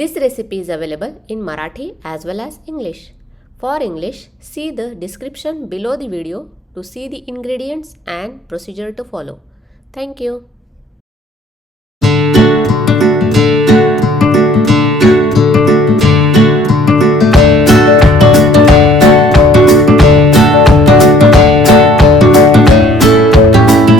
This recipe is available in Marathi as well as English. For English, see the description below the video to see the ingredients and procedure to follow. Thank you.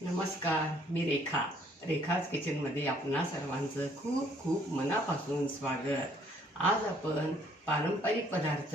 नमस्कार, मी रेखाच किचनमध्ये आपणा सर्वांचं खूप खूप मनापासून स्वागत. आज आपण पारंपरिक पदार्थ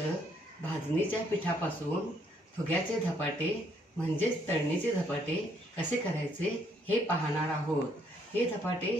भाजणीच्या पिठापासून फुग्याचे धपाटे म्हणजेच तळणीचे धपाटे कसे करायचे हे पाहणार आहोत. हे धपाटे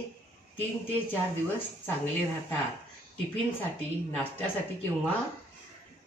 3 ते 4 दिवस चांगले राहतात. टिफिनसाठी, नाश्त्यासाठी किंवा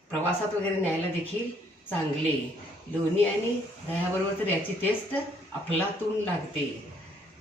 प्रवासात वगैरे न्यायला देखील चांगले. लोणी आणि दह्याबरोबर तर याची टेस्ट अफलातून लागते.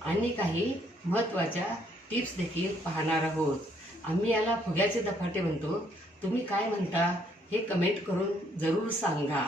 आणि काही महत्त्वाच्या टिप्स देखील पाहणार आहोत. आम्ही याला फुग्याचे धपाटे म्हणतो. तुम्ही काय म्हणता हे कमेंट करून जरूर सांगा.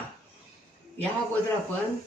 या अगोदर आपण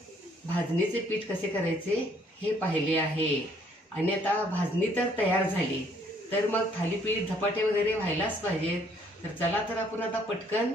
भाजणीचे पीठ कसे करायचे हे पाहिले आहे. आणि आता भाजणी तर तयार झाली, तर मग थालीपीठ धपाटे वगैरे व्हायलाच पाहिजेत. तर चला तर आपण आता पटकन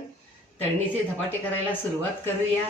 तळणीचे धपाटे करायला सुरुवात करूया.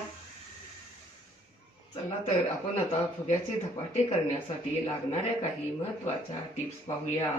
चला तर आपण आता फुग्याचे धपाटे करण्यासाठी लागणाऱ्या काही महत्त्वाच्या टिप्स पाहूया.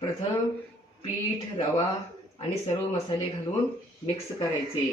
प्रथम पीठ, रवा आणि सर्व मसाले घालून मिक्स करायचे.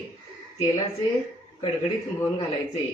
तेलाचे कडकडीत मोहन घालायचे.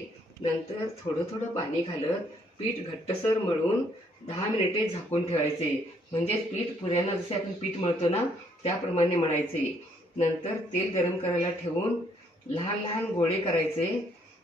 नंतर थोडं थोडं पाणी घालत पीठ घट्टसर मळून 10 मिनिटे झाकून ठेवायचे. म्हणजे पीठ पुऱ्यांना जसे आपण पीठ मळतो ना त्याप्रमाणे मळायचे. नंतर तेल गरम करायला ठेवून लहान लहान गोळे करायचे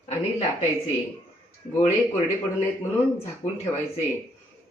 आणि लाटायचे. गोळे कोरडे पडू नयेत म्हणून झाकून ठेवायचे.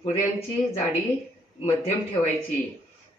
पुऱ्यांची जाडी मध्यम ठेवायची.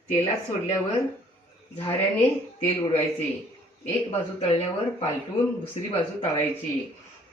तेलात सोडल्यावर झाऱ्याने तेल उडवायचे. एक बाजू तळल्यावर पालटून दुसरी बाजू तळायची.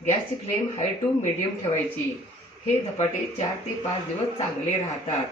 गॅसची फ्लेम हाय टू मीडियम ठेवायची. हे धपाटे 4 ते 5 दिवस चांगले राहतात.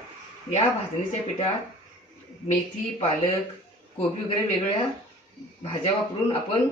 या भाजणीच्या पिठात मेथी, पालक, कोबी वगैरे वेगवेगळ्या भाज्या वापरून आपण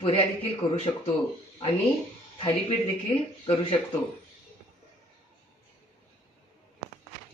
पुऱ्या देखील करू शकतो आणि थालीपीठ देखील करू शकतो.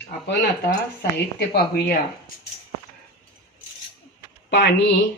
आपण आता साहित्य पाहूया. पाणी,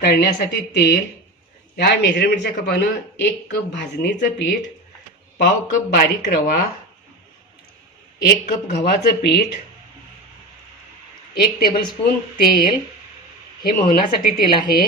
तळण्यासाठी तेल, या मेजरमेंटच्या कपानं 1 कप भाजणीचं पीठ, पाव कप बारीक रवा, 1 कप गव्हाचं पीठ, 1 टेबलस्पून तेल, हे मोहनासाठी तेल आहे,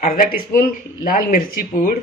अर्धा टीस्पून लाल मिरची पूड,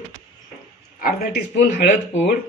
अर्धा टीस्पून हळद पूड,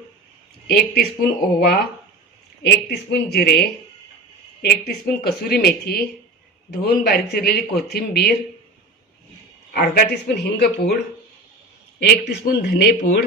1 टीस्पून ओवा, 1 टीस्पून जिरे, 1 टीस्पून कसुरी मेथी, धुवून बारीक चिरलेली कोथिंबीर, अर्धा टीस्पून हिंग पूड, 1 टीस्पून धने पूड,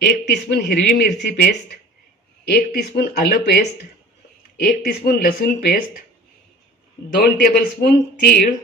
1 टीस्पून हिरवी मिरची पेस्ट, 1 टीस्पून आलं पेस्ट, 1 टीस्पून लसूण पेस्ट, 2 टेबलस्पून तीळ.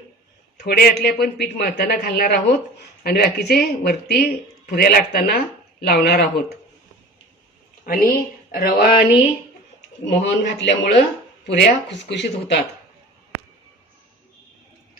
थोडे यातले आपण पीठ मळताना घालणार आहोत आणि बाकीचे वरती पुऱ्या लाटताना लावणार आहोत. आणि रवा आणि मोहन घातल्यामुळं पुऱ्या खुसखुशीत होतात.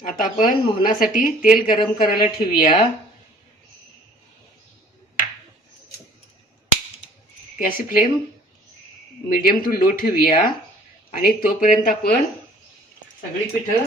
आता आपण मोहनासाठी तेल गरम करायला ठेवूया. गॅसची फ्लेम मीडियम टू लो ठेवूया आणि तोपर्यंत आपण सगळी पिठं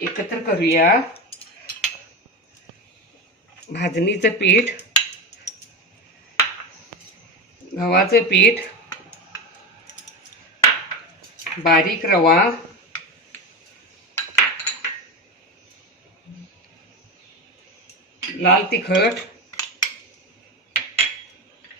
एकत्र करूया. भाजणीचं पीठ, गव्हाचं पीठ, बारीक रवा, लाल तिखट,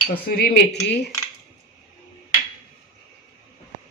कसुरी मेथी,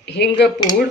हिंग पूड,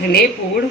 धने पूड,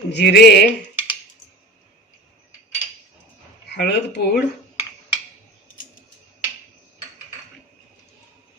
जिरे, हळद पूड,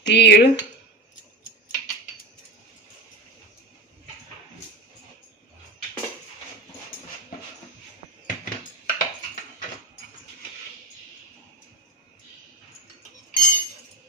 तीळ,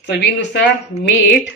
चवीनुसार मीठ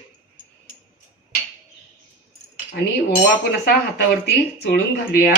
आणि ओवा पण असा हातावरती चोळून घालूया.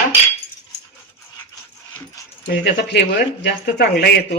म्हणजे त्याचा फ्लेवर जास्त चांगला येतो.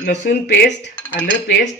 लसूण पेस्ट, आलं पेस्ट,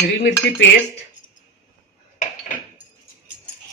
हिरवी मिरची पेस्ट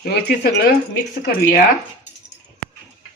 व्यवस्थित सगळं मिक्स करूया.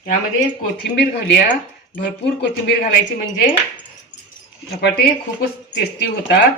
यामध्ये कोथिंबीर घालूया. भरपूर कोथिंबीर घालायची म्हणजे धपाटे खूपच टेस्टी होतात.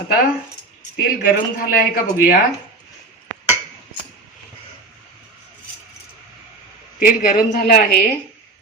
आता तेल गरम झालं आहे का बघूया. तेल गरम झालं आहे.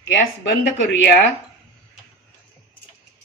गॅस बंद करूया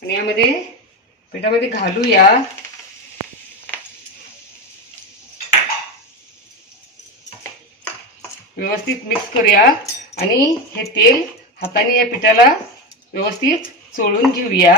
आणि यामध्ये पिठामध्ये घालूया. व्यवस्थित मिक्स करूया आणि हे तेल हाताने या पिठाला व्यवस्थित चोळून घेऊया.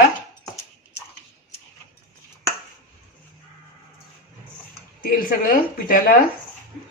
तेल सगळं पिठाला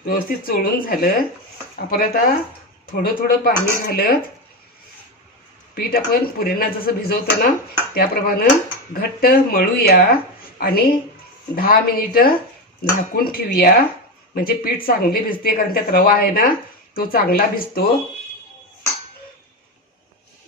व्यवस्थित चोळून झालं. आपण आता थोडं थोडं पाणी घालत पीठ आपण पुऱ्यांना जसं भिजवतो ना त्याप्रमाणे घट्ट मळूया आणि 10 मिनिटं झाकून ठेवूया. म्हणजे पीठ चांगले भिजते, कारण त्यात रवा आहे ना तो चांगला भिजतो.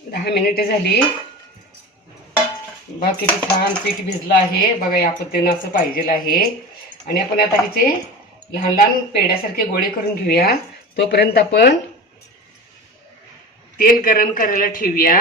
10 मिनिटं झाली. बघा किती छान पीठ भिजलं आहे. बघा या पद्धतीनं असं पाहिजे आहे. आणि आपण आता ह्याचे लहान लहान पेड्यासारखे गोळे करून घेऊया. तोपर्यंत आपण तेल गरम करायला ठेवूया.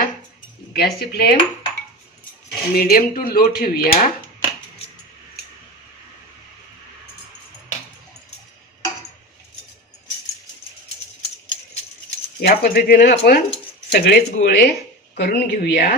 गॅसची फ्लेम मीडियम टू लो ठेवूया. या पद्धतीनं आपण सगळेच गोळे करून घेऊया.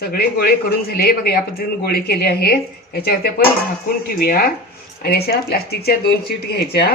सगळे गोळे करून झाले. बघा या पद्धतीने गोळे केले आहेत. याच्यावरती आपण झाकून ठेवूया आणि अशा प्लास्टिकच्या 2 शीट घ्यायच्या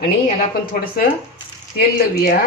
आणि याला आपण थोडंसं तेल लावूया.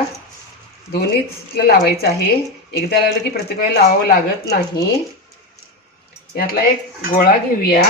दोन्हीला लावायचं आहे. एकदा लावलं की प्रत्येक वेळेला लावावं लागत नाही. यातला एक गोळा घेऊया,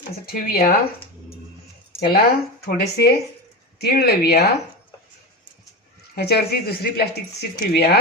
असं ठेवूया. याला थोडेसे तीळ लावूया. ह्याच्यावरती दुसरी प्लास्टिकची शीट ठेवूया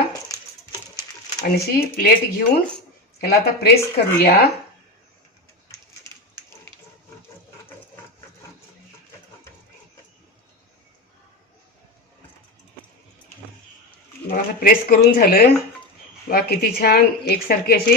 आणि अशी प्लेट घेऊन ह्याला आता प्रेस करूया. मग आता प्रेस करून झालं. बघा किती छान एकसारखी अशी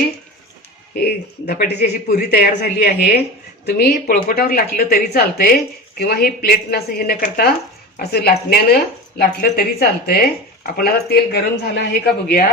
ही धपाट्याची अशी पुरी तयार झाली आहे. तुम्ही पोळपाटावर लाटलं तरी चालतंय किंवा हे प्लेटनं असं हे न करता असं लाटण्यानं लाटलं तरी चालतंय. आपण आता तेल गरम झालं आहे का बघूया.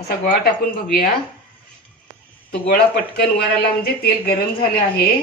असा गोळा टाकून बघूया. तो गोळा पटकन वर आला म्हणजे तेल गरम झाले आहे.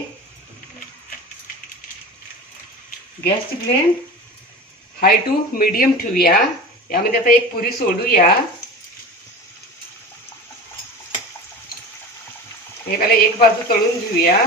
गॅसची फ्लेम हाय टू मीडियम ठेवूया. यामध्ये आता एक पुरी सोडूया. हे पहिला एक बाजू तळून घेऊया.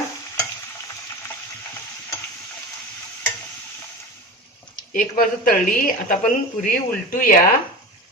एक बाजू तळली. आता आपण पुरी उलटूया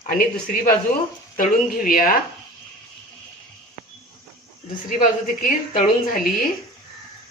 आणि दुसरी बाजू तळून घेऊया. दुसरी बाजू देखील तळून झाली.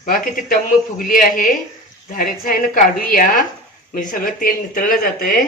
बघा किती टम्म फुगली आहे. धारेच्या ह्यानं काढूया म्हणजे सगळं तेल नितळलं जातंय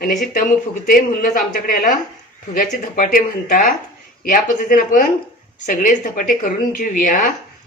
आणि अशी टम्म फुगते. म्हणूनच आमच्याकडे याला फुग्याचे धपाटे म्हणतात. या पद्धतीने आपण सगळेच धपाटे करून घेऊया.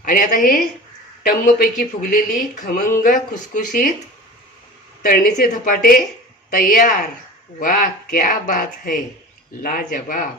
आणि आता हे टम्मपैकी फुगलेली खमंग खुसखुशीत तळणीचे धपाटे तयार. वाह क्या बात है, लाजवाब.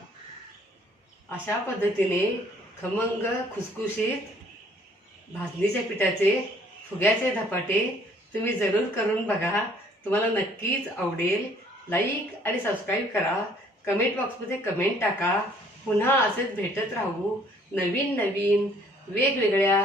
अशा पद्धतीने खमंग खुसखुशीत भाजणीच्या पिठाचे फुग्याचे धपाटे तुम्ही जरूर करून बघा. तुम्हाला नक्कीच आवडेल. लाईक आणि सबस्क्राईब करा. कमेंट बॉक्समध्ये कमेंट टाका. पुन्हा असेच भेटत राहू नवीन नवीन वेगवेगळ्या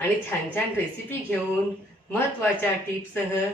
आणि छान छान रेसिपी घेऊन महत्त्वाच्या टिप्ससह.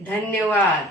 धन्यवाद.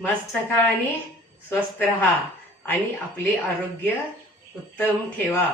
मस्त खा आणि स्वस्थ रहा आणि आपले आरोग्य उत्तम ठेवा.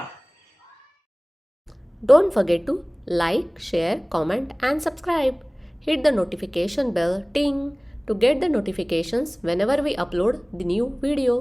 Don't forget to like, share, comment and subscribe. Hit the notification bell ting to get the notifications whenever we upload the new video.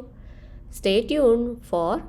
Stay tuned for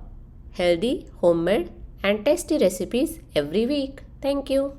healthy, homemade and tasty recipes every week. Thank you.